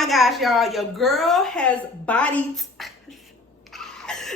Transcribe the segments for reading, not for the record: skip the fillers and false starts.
my gosh, y'all. Your girl has bodied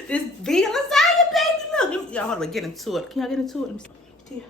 this vegan lasagna, baby. Look, y'all, hold on, get into it. Can y'all get into it? Let me see.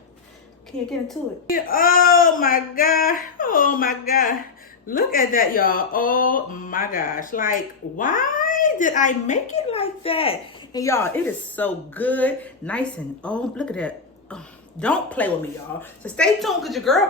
Can you get into it? Oh my God. Oh my God. Look at that, y'all. Oh my gosh. Like, why did I make it like that? And y'all, it is so good. Nice and, oh, look at that. Oh, don't play with me, y'all. So stay tuned, because your girl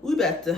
we about to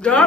go.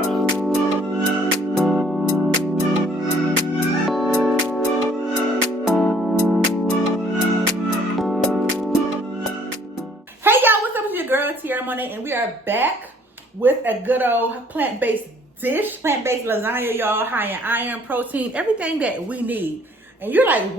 Monet, and we are back with a good old plant-based dish, plant-based lasagna, y'all, high in iron, protein, everything that we need. And you're like,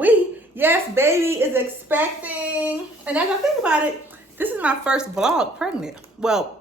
yes, baby is expecting. And as I think about it, this is my first vlog pregnant. Well,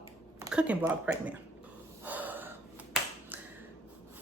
cooking vlog pregnant.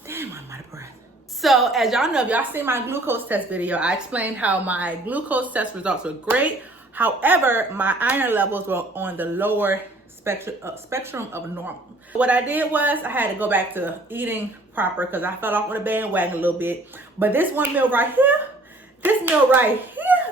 Damn, I'm out of breath. So as y'all know, if y'all seen my glucose test video, I explained how my glucose test results were great. However, my iron levels were on the lower spectrum of normal. What I did was I had to go back to eating proper because I fell off on the bandwagon a little bit. But this one meal right here,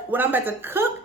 what I'm about to cook,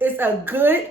is a good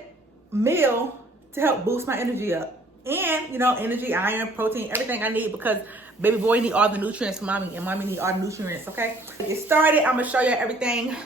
meal to help boost my energy up. And, you know, energy, iron, protein, everything I need, because baby boy need all the nutrients from mommy, and mommy need all the nutrients, okay? To get started, I'm gonna show you everything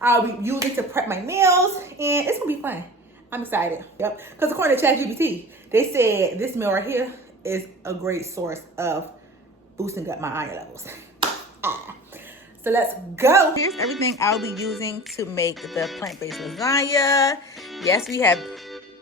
I'll be using to prep my meals, and it's gonna be fun. I'm excited. Yep. Because according to ChatGPT, they said this meal right here is a great source of boosting up my iron levels. So let's go. Here's everything I'll be using to make the plant-based lasagna. Yes, we have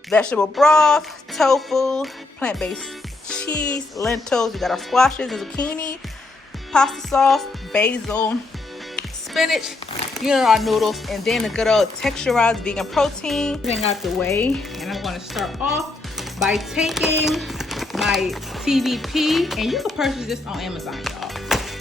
vegetable broth, tofu, plant-based cheese, lentils. We got our squashes and zucchini, pasta sauce, basil, spinach, you know, our noodles, and then a good old texturized vegan protein. Everything out the way, and I'm going to start off by taking my TVP, and you can purchase this on Amazon, y'all.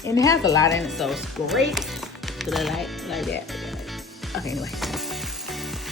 And it has a lot in it, so it's great. So like that. Okay, anyway,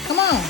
come on.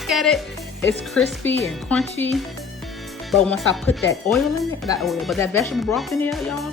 Look at it. It's crispy and crunchy, but once I put that oil in it, not oil, but that vegetable broth in there, y'all,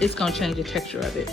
it's gonna change the texture of it.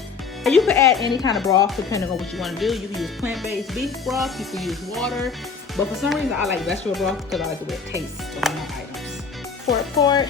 You can add any kind of broth depending on what you want to do. You can use plant-based beef broth, you can use water, but for some reason I like vegetable broth because I like the way it tastes on my items. Pour it,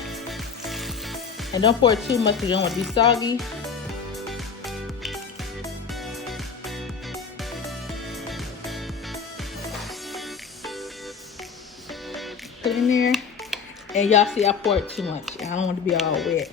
and don't pour it too much because you don't want to be soggy. Put it in there, and y'all see I pour it too much. I don't want to be all wet.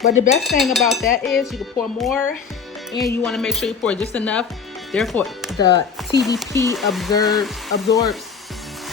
But the best thing about that is you can pour more, and you want to make sure you pour just enough. Therefore, the TVP absorbs.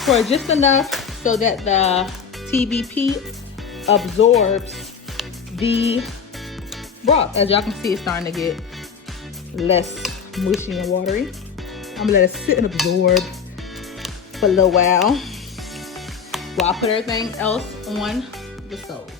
Pour just enough so that the TVP absorbs the broth. As y'all can see, it's starting to get less mushy and watery. I'm gonna let it sit and absorb for a little while I put everything else on the stove.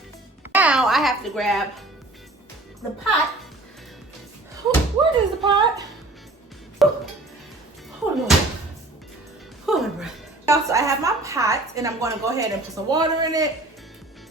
Now I have to grab the pot. Where is the pot? Hold on. Hold on, breath. Also, I have my pot, and I'm going to go ahead and put some water in it,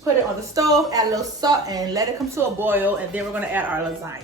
put it on the stove, add a little salt, and let it come to a boil, and then we're going to add our lasagna.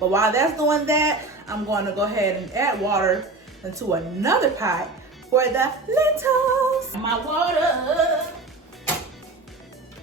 But while that's doing that, I'm going to go ahead and add water into another pot for the lentils. My water.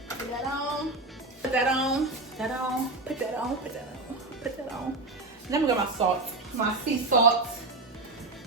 Put that on. Put that on. Put that on. Put that on. Put that on. Put that on. Then I'm gonna get my salt, my sea salt,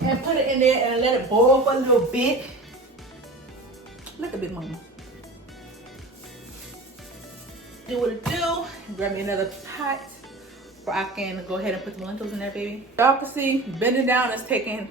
and put it in there and let it boil for a little bit. Look at Big Mama. Do what it do. Grab me another pot where I can go ahead and put the lentils in there, baby. Y'all can see, bending down is taking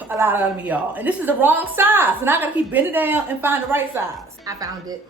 a lot out of me, y'all. And this is the wrong size, and I gotta keep bending down and find the right size. I found it.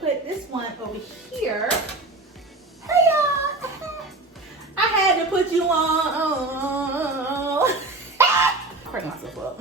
Put this one over here. Hey, y'all. I had to put you on. Crank myself up.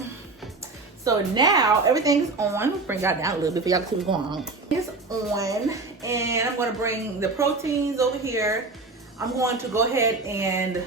So now everything's on. Bring y'all down a little bit for y'all to see what's going on. It's on, and I'm going to bring the proteins over here. I'm going to go ahead and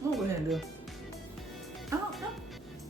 what we're going to do? I don't know.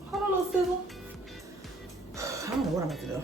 Hold on, a little sizzle. I don't know what I'm going to do.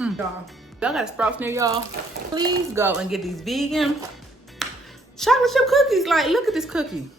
Y'all got sprouts near y'all? Please go and get these vegan chocolate chip cookies. Like, look at this cookie.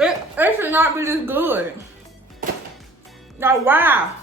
It should not be this good. Now, wow.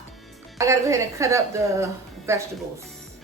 I gotta go ahead and cut up the vegetables.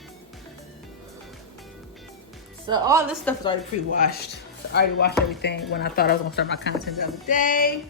So all this stuff is already pre-washed. So I already washed everything when I thought I was gonna start my content the other day.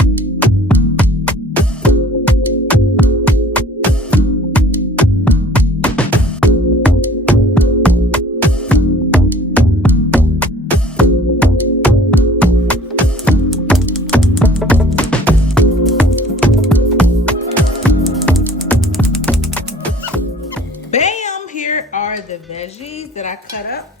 The veggies that I cut up,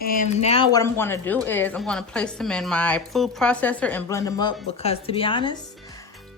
and now what I'm going to do is I'm going to place them in my food processor and blend them up, because to be honest,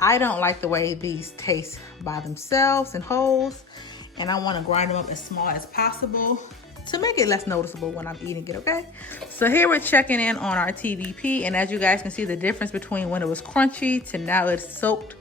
I don't like the way these taste by themselves in wholes, and I want to grind them up as small as possible to make it less noticeable when I'm eating it. Okay, so here we're checking in on our TVP, and as you guys can see the difference between when it was crunchy to now it's soaked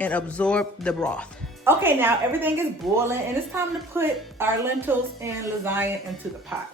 and absorbed the broth. Okay, now everything is boiling, and it's time to put our lentils and lasagna into the pot.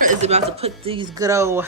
Is about to put these good old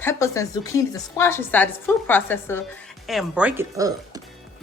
peppers and zucchini and squash inside this food processor and break it up.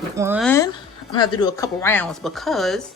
I'm gonna have to do a couple rounds because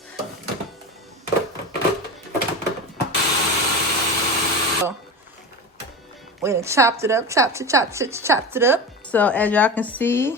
we done chopped it up, chopped it up. So as y'all can see,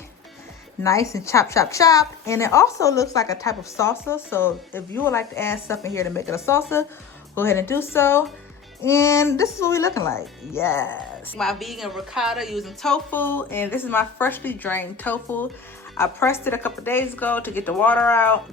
nice and chop. And it also looks like a type of salsa. So if you would like to add stuff in here to make it a salsa, go ahead and do so. And this is what we're looking like. Yes. My vegan ricotta using tofu. And this is my freshly drained tofu. I pressed it a couple days ago to get the water out.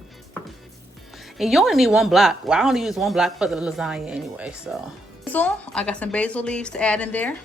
And you only need one block. Well, I only use one block for the lasagna anyway, so. Basil, I got some basil leaves to add in there.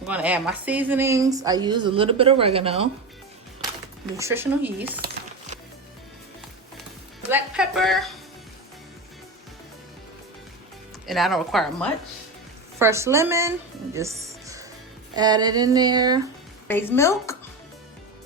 I'm gonna add my seasonings. I use a little bit of oregano, nutritional yeast, black pepper, and I don't require much. Fresh lemon, and just add it in there. Base milk,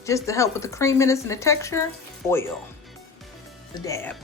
just to help with the creaminess and the texture. Oil, the dab.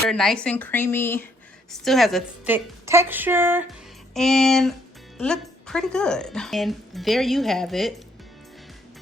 They're nice and creamy. Still has a thick texture and look pretty good. And there you have it,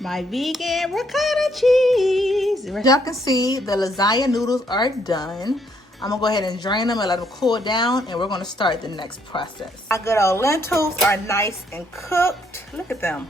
my vegan ricotta cheese. Y'all can see the lasagna noodles are done. I'm gonna go ahead and drain them and let them cool down, and we're gonna start the next process. My good old lentils are nice and cooked. Look at them.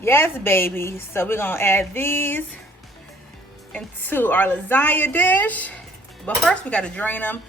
Yes, baby. So we're gonna add these into our lasagna dish. But first we gotta drain them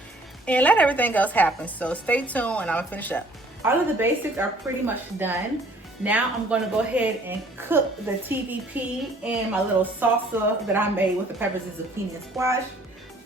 and let everything else happen. So stay tuned and I'm gonna finish up. All of the basics are pretty much done. Now I'm gonna go ahead and cook the TVP and my little salsa that I made with the peppers and zucchini and squash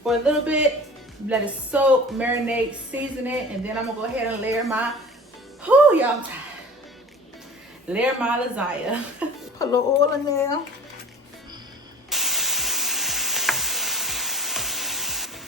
for a little bit. Let it soak, marinate, season it, and then I'm gonna go ahead and layer my, y'all, layer my lasagna. Put a little oil in there.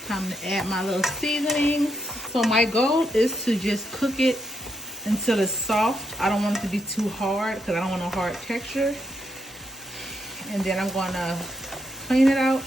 Time to add my little seasonings. So my goal is to just cook it until it's soft. I don't want it to be too hard because I don't want a hard texture. And then I'm gonna clean it out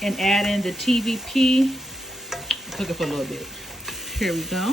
and add in the TVP. Cook it for a little bit. Here we go.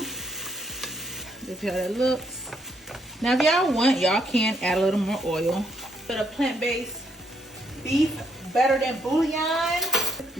This is how that looks. Now if y'all want, y'all can add a little more oil. But a plant-based beef better than bouillon.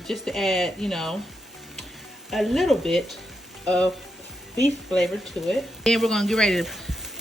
Just to add, you know, a little bit of beef flavor to it. Then we're gonna get ready to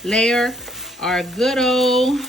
layer our good old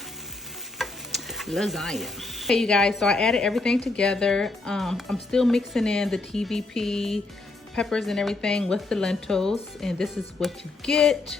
lasagna. Okay, you guys, so I added everything together. I'm still mixing in the TVP, peppers and everything with the lentils, and this is what you get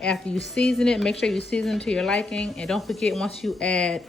after you season it. Make sure you season it to your liking, and don't forget, once you add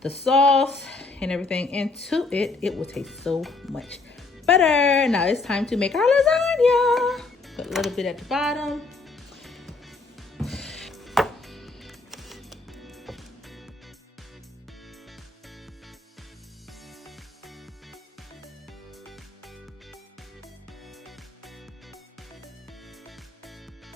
the sauce and everything into it, it will taste so much better. Now it's time to make our lasagna. Put a little bit at the bottom.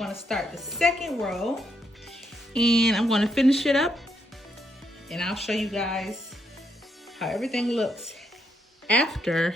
gonna start the second row and I'm gonna finish it up and I'll show you guys how everything looks after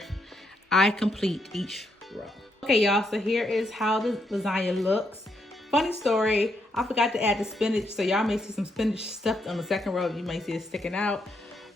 I complete each row. Okay, y'all, so here is how the lasagna looks. Funny story, I forgot to add the spinach, so y'all may see some spinach stuffed on the second row. You may see it sticking out,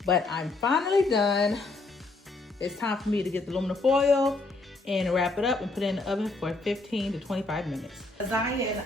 but I'm finally done. It's time for me to get the aluminum foil and wrap it up and put it in the oven for 15 to 25 minutes. Lasagna in the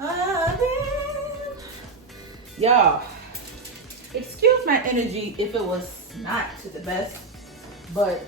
oven. Y'all, excuse my energy if it was not to the best, but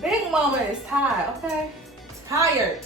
Big Mama is tired, okay? Tired.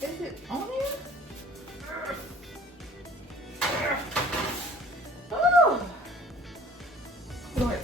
Is it on here? Oh, Lord.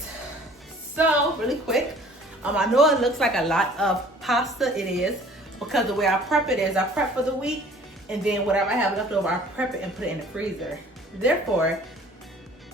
So, really quick, I know it looks like a lot of pasta. It is, because the way I prep it is I prep for the week, and then whatever I have left over, I prep it and put it in the freezer. Therefore,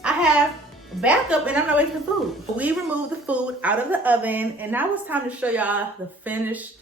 I have backup and I'm not wasting food. We removed the food out of the oven, and now it's time to show y'all the finished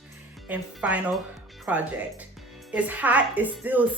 and final project. It's hot, it's still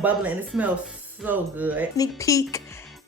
bubbling, it smells so good. Sneak peek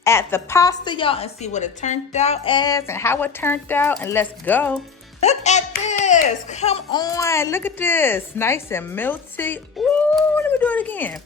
at the pasta, y'all, and see what it turned out as and how it turned out, and let's go. Look at this, come on, look at this, nice and melty. Ooh, let me do it again.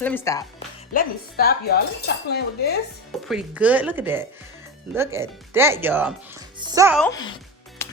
Let me stop, y'all. Let's stop playing with this. Pretty good, look at that. Look at that, y'all. So,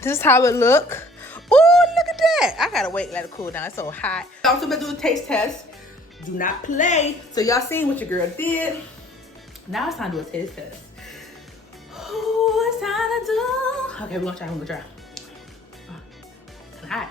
this is how it look. Ooh, look at that. I gotta wait, let it cool down, it's so hot. Also been doing a taste test. Do not play. So y'all seen what your girl did. Now it's time to do a taste test. Ooh, it's time to do. Okay, we're gonna try. Kinda hot.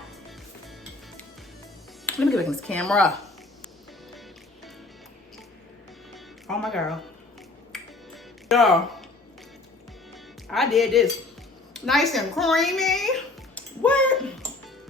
Let me get back in this camera. Oh my girl. Y'all, I did this. Nice and creamy. What?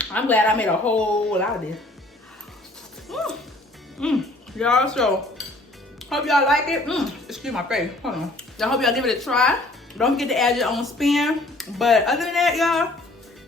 I'm glad I made a whole lot of this. Y'all, so hope y'all like it. Excuse my face. Hold on. Y'all, hope y'all give it a try. Don't forget to add your own spin. But other than that, y'all,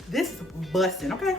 this is busting, okay?